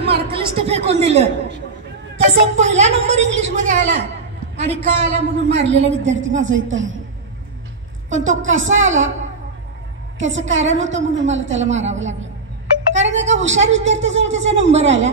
Mark list फेकून दिलं तसं पहिला नंबर इंग्लिश मध्ये आला आणि का आला म्हणून मारलेला विद्यार्थी माझा इथं आहे. पण तो कसा आला त्याचं कारण होतं म्हणून मला त्याला मारावं लागलं. कारण एका हुशार विद्यार्थ्याजवळ त्याचा नंबर आला,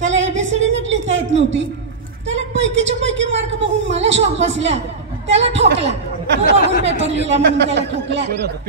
त्याला एबीसीडी नीट लिहिता येत नव्हती, त्याला पैकीच्या पैकी मार्क बघून मला शॉक बसला, त्याला ठोकला. तो बघून पेपर लिहिला म्हणून त्याला ठोकला.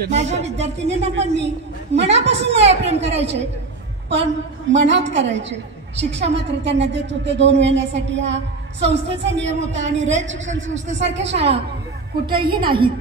माझ्या विद्यार्थिनींना पण मी मनापासून माया प्रेम करायचे, पण मनात करायचे. शिक्षा मात्र त्यांना देत होते 2 महिन्यासाठी. हा संस्थेचा नियम होता आणि रयत शिक्षण संस्थेसारख्या शाळा कुठेही नाहीत.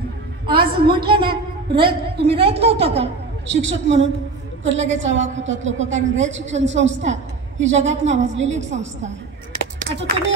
आज म्हटलं ना रयत, तुम्ही रयत नव्हता का शिक्षक म्हणून, तर लगेच अवाक होतात लोक, कारण रयत शिक्षण संस्था ही जगात नावाजलेली एक संस्था आहे. आता तुम्ही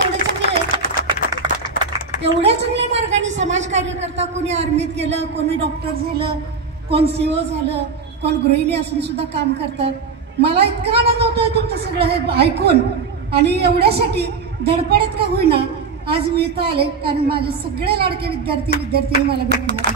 एवढ्या चांगल्या मार्गाने समाजकार्य करता. कोणी आर्मीत गेलं, कोणी डॉक्टर झालं, कोण सीओ झालं, कोण गृहिणी असून सुद्धा काम करतात. मला इतका आनंद होतोय तुमचं सगळं हे ऐकून. आणि एवढ्यासाठी धडपडत का होईना आज मी इथं आले, कारण माझे सगळे लाडके विद्यार्थी मला भेटणार.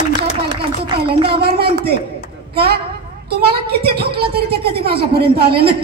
तुमच्या पालकांचं पहिल्यांदा आभार मानते, का तुम्हाला किती ठोकलं तरी ते कधी माझ्यापर्यंत आले नाही.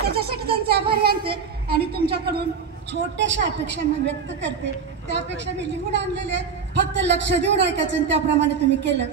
त्याच्यासाठी त्यांचा आभार मानते आणि तुमच्याकडून छोट्याशा अपेक्षा मी व्यक्त करते. त्या अपेक्षा मी लिहून आणलेल्या आहेत. फक्त लक्ष देऊन ऐकायचं आणि त्याप्रमाणे तुम्ही केलं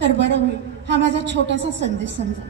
तर बरं होईल. हा माझा छोटासा संदेश समजा.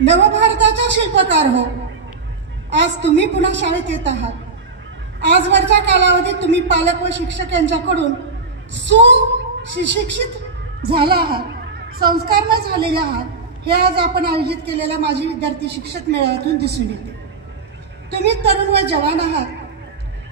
नवभारताचा शिल्पकार हो, आज तुम्ही पुन्हा शाळेत येत आहात. आजवरच्या कालावधीत तुम्ही पालक व शिक्षक यांच्याकडून सुशिक्षित झाला आहात, संस्कारमय झालेले आहात. हे आज आपण आयोजित केलेल्या माजी विद्यार्थी शिक्षक मेळाव्यातून दिसून येते. तुम्ही तरुण व जवान आहात.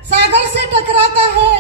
सागर से टकराता है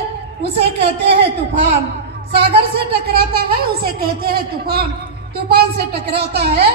उसे कहते हैं तूफान, सागर से टकराता है उसे कहते हैं तूफान, तूफान से टकराता है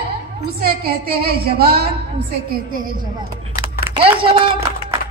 उसे कहते हैं जवान, उसे कहते हैं जवान. हे जवान,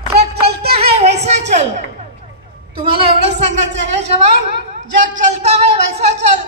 जग चलता है वैसा चल. तुम्हाला एवढंच सांगायचं, हे जवान, जग चलता है वैसा चल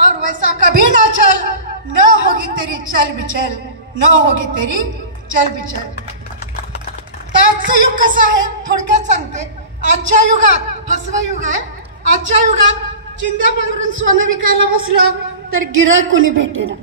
और वैसा कभी ना चल. न होगी तेरी चल बिचल, न होगी तेरी चल बिचल. आजचं युग कसं आहे थोडक्यात सांगते. आजच्या युगात फसवं युग आहे. आजच्या युगात चिंध्या पांघरून सोनं विकायला बसलं तर गिरायक कोणी भेटेना.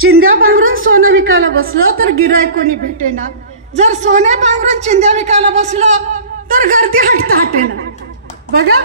चिंध्या पांघरून सोनं विकायला बसलं तर गिरायक कोणी भेटेना. जर सोने पांघरून चिंध्या विकायला बसलं तर गर्दी हटेना. बघा,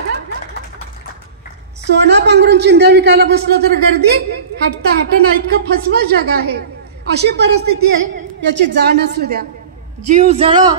सोना पांघरून चिंध्या विकायला बसलं तर गर्दी हटेना. इतकं फसवं जग आहे. अशी परिस्थिती आहे, याची जाण असू द्या. जीव जळो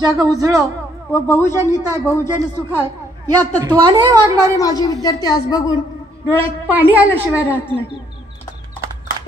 जग उजळो व बहुजन हिताय बहुजन सुखाय या तत्वाने वागणारे माझे विद्यार्थी आज बघून डोळ्यात पाणी आल्याशिवाय राहत नाही.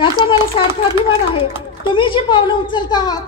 याचा मला सार्थ अभिमान आहे. तुम्ही जी पावलं उचलत आहात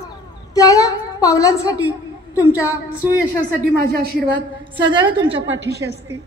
त्या पावलांसाठी, तुमच्या सुयशासाठी माझे आशीर्वाद सदैव तुमच्या पाठीशी असतील.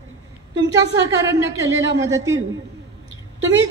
तुमच्या सहकार्यांना केलेल्या मदती, तुम्ही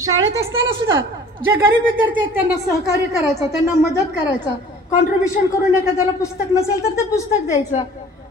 शाळेत असताना सुद्धा जे गरीब विद्यार्थी आहेत त्यांना सहकार्य करायचं, त्यांना मदत करायचा, कॉन्ट्रीब्युशन करून एखाद्याला पुस्तक नसेल तर ते पुस्तक द्यायचं.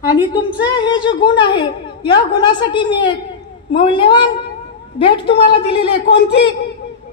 आणि तुमचे हे जे गुण आहे, या गुणासाठी मी एक मौल्यवान भेट तुम्हाला दिलेली आहे. कोणती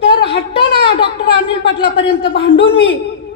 तर हट्टाना डॉक्टर अनिल पाटलापर्यंत भांडून मी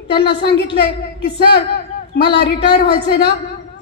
त्यांना सांगितलंय की सर मला रिटायर व्हायचंय ना,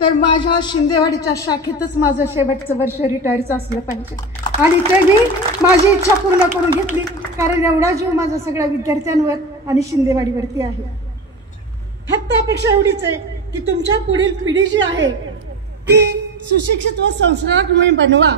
तर माझ्या शिंदेवाडीच्या शाखेतच माझं शेवटचं वर्ष रिटायरचं असलं पाहिजे. आणि ते मी माझी इच्छा पूर्ण करून घेतली, कारण एवढा जीव माझा सगळ्या विद्यार्थ्यांवर आणि शिंदेवाडीवरती आहे. फक्त अपेक्षा एवढीच आहे की तुमच्या पुढील पिढी जी आहे ती सुशिक्षित व संस्कारमय बनवा.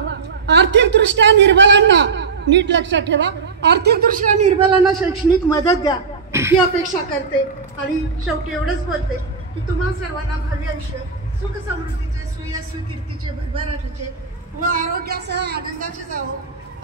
आर्थिकदृष्ट्या निर्बलांना नीट लक्षात ठेवा, आर्थिकदृष्ट्या निर्बलांना शैक्षणिक मदत द्या ही अपेक्षा करते. आणि शेवटी एवढंच बोलते की तुम्हा सर्वांना भावी आयुष्य सुख समृद्धीचे, सुयश सुकीर्तीचे, भरभराटीचे व आरोग्यासह आनंदाचे जावो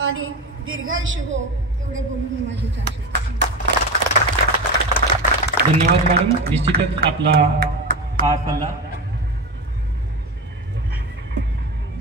आणि दीर्घायुष्य हो. एवढे बोलून मी माझी चर्चा. धन्यवाद मॅडम. निश्चितच आपला हा सल्ला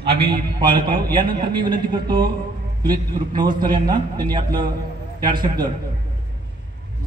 आम्ही पाळत आहोत. यानंतर मी विनंती करतो रुपनवर सर यांना, त्यांनी आपलं 4 शब्द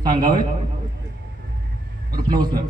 सांगावेत. रुपनवर सर.